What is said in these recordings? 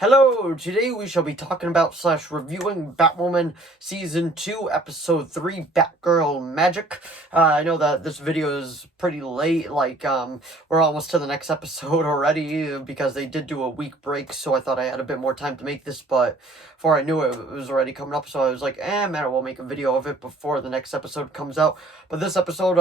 Hello, today we shall be talking about / reviewing Batwoman Season 2, Episode 3, Batgirl Magic. I know that this video is pretty late, we're almost to the next episode already, because they did do a week break, so I thought I had a bit more time to make this, but before I knew it, it was already coming up, so I was like, man, we'll make a video of it before the next episode comes out. But this episode,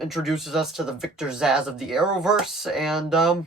introduces us to the Victor Zsasz of the Arrowverse, and,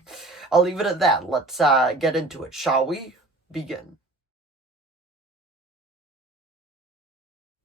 I'll leave it at that. Let's, get into it, shall we? Begin.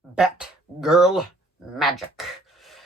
Batgirl Magic.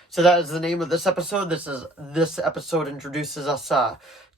So that is the name of this episode. This episode introduces us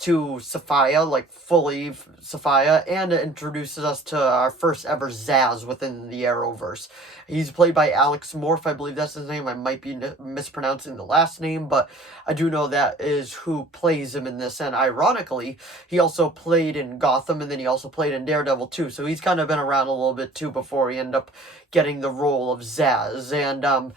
to Sophia, like fully Sophia, and it introduces us to our first ever Zsasz within the Arrowverse. He's played by Alex Morph, I believe that's his name. I might be mispronouncing the last name, but I do know that is who plays him in this. And ironically, he also played in Gotham, and then he also played in Daredevil too. So he's kind of been around a little bit too before he ended up getting the role of Zsasz. And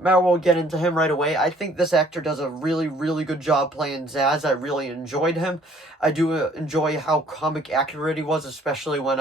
now we'll get into him right away. I think this actor does a really, really good job playing Zsasz. I really enjoyed him. I do enjoy how comic accurate he was, especially when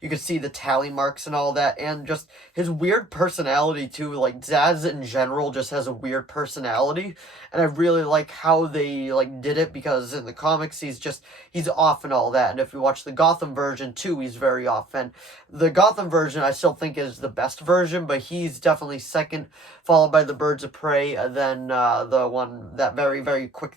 you could see the tally marks and all that, and just his weird personality too. Like, Zsasz in general just has a weird personality, and I really like how they did it, because in the comics he's off and all that, and if you watch the Gotham version too, he's very off. And the Gotham version I still think is the best version, but he's definitely second, followed by the Birds of Prey, and then the one that very, very quick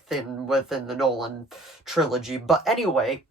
thing within the Nolan trilogy. But anyway,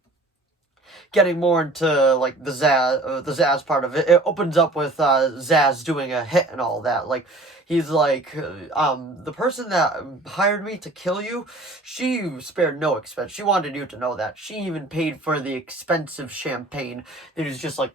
getting more into the Zsasz part of it, it opens up with Zsasz doing a hit and all that. Like, he's like, the person that hired me to kill you, she spared no expense. She wanted you to know that. She even paid for the expensive champagne. It was just like,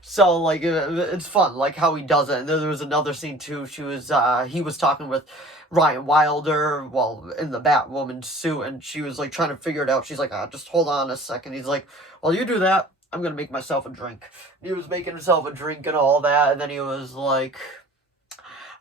so, like, it's fun, like, how he does it. And then there was another scene, too. He was talking with Ryan Wilder, well, in the Batwoman suit, and she was, like, trying to figure it out. She's like, just hold on a second. He's like, well, you do that, I'm gonna make myself a drink. He was making himself a drink and all that, and then he was like,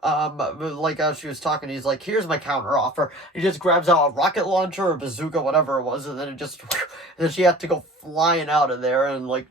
as she was talking, he's like, here's my counter offer. He just grabs out a rocket launcher or bazooka, whatever it was, and then and then she had to go flying out of there, and, like,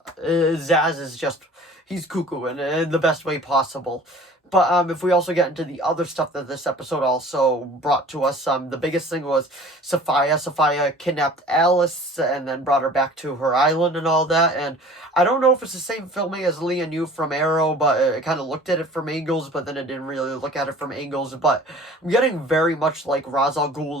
Zsasz is just, he's cuckoo in the best way possible. But if we also get into the other stuff that this episode also brought to us, the biggest thing was Sophia. Sophia kidnapped Alice and then brought her back to her island and all that. And I don't know if it's the same filming as Leah New from Arrow, but it kind of looked at it from angles, but then it didn't really look at it from angles. But I'm getting very much like Ra's al Ghul,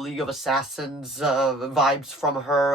League of Assassins vibes from her.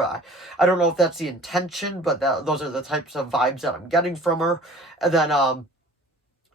I don't know if that's the intention, but those are the types of vibes that I'm getting from her. And then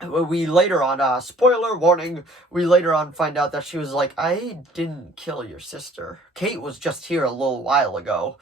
we later on, spoiler warning, we later on find out that she was like, I didn't kill your sister. Kate was just here a little while ago.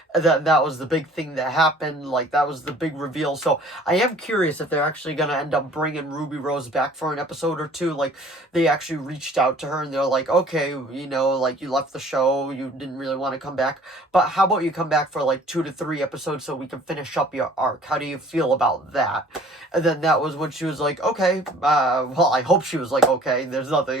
And that was the big thing that happened, like, that was the big reveal. So I am curious if they're actually going to end up bringing Ruby Rose back for an episode or two. Like, they actually reached out to her and they're like, okay, you know, like, you left the show, you didn't really want to come back, but how about you come back for like 2 to 3 episodes so we can finish up your arc? How do you feel about that? And then that was when she was like, okay, well, I hope she was like, okay, there's nothing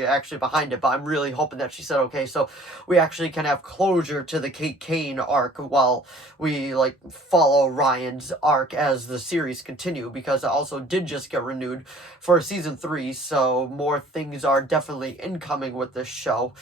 actually behind it, but I'm really hoping that she said okay, so we actually can have closure to the Kate Kane arc while we, like, follow Ryan's arc as the series continue, because it also did just get renewed for season 3, so more things are definitely incoming with this show.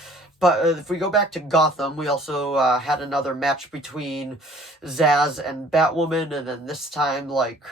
But if we go back to Gotham, we also had another match between Zsasz and Batwoman, and then this time, like,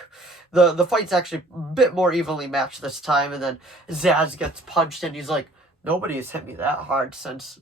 the fight's actually a bit more evenly matched this time, and then Zsasz gets punched, and he's like, nobody has hit me that hard since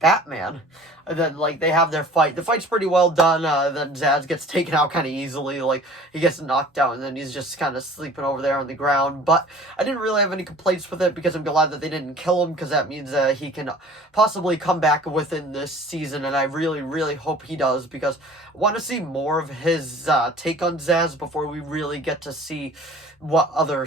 Batman. And then, like, they have their fight. The fight's pretty well done. Then Zsasz gets taken out kind of easily. Like, he gets knocked out, and then he's just kind of sleeping over there on the ground. But I didn't really have any complaints with it, because I'm glad that they didn't kill him, because that means he can possibly come back within this season, and I really, really hope he does, because I want to see more of his take on Zsasz before we really get to see what other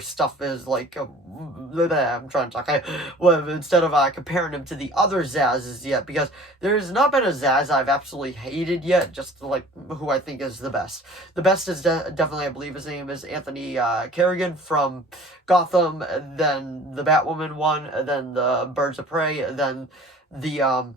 stuff is, like, I'm trying to talk, well, instead of comparing him to the other Zsaszes yet, because there's not been a Zsasz I've absolutely hated yet, just, like, who I think is the best. The best is definitely, I believe his name is Anthony Kerrigan from Gotham, then the Batwoman one, then the Birds of Prey, then the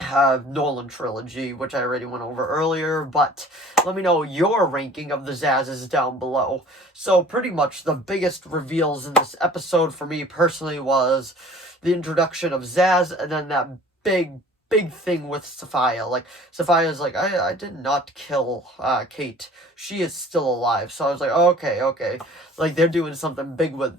Nolan trilogy, which I already went over earlier, but let me know your ranking of the Zazzes down below. So pretty much the biggest reveals in this episode for me personally was the introduction of Zaz, and then that big thing with Sophia. Like, Sophia's like, I did not kill Kate. She is still alive. So I was like, okay. Like, they're doing something big with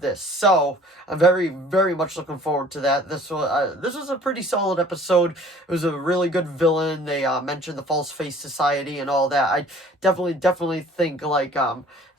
this. So I'm very much looking forward to that. This was a pretty solid episode. It was a really good villain. They mentioned the False Face Society and all that. I definitely think, like,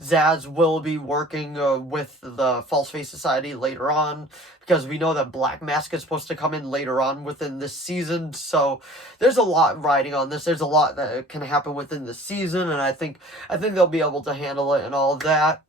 Zaz will be working with the False Face Society later on, because we know that Black Mask is supposed to come in later on within this season. So there's a lot riding on this. There's a lot that can happen within the season, and I think they'll be able to handle it and all that.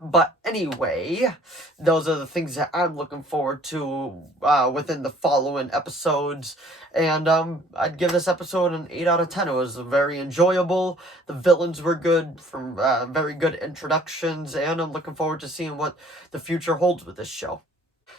But anyway, those are the things that I'm looking forward to within the following episodes. And I'd give this episode an 8 out of 10. It was very enjoyable. The villains were good, from very good introductions, and I'm looking forward to seeing what the future holds with this show.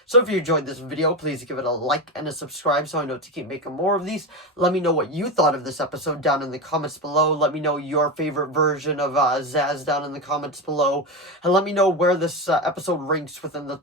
So if you enjoyed this video, please give it a like and a subscribe so I know to keep making more of these. Let me know what you thought of this episode down in the comments below. Let me know your favorite version of Zaz down in the comments below. And let me know where this episode ranks within the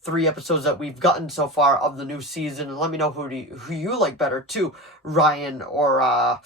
3 episodes that we've gotten so far of the new season. And let me know who you like better too, Ryan or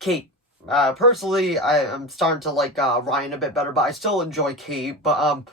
Kate. Personally, I'm starting to like Ryan a bit better, but I still enjoy Kate. But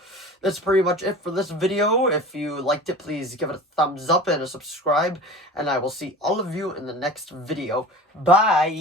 that's pretty much it for this video. If you liked it, please give it a thumbs up and a subscribe, and I will see all of you in the next video. Bye!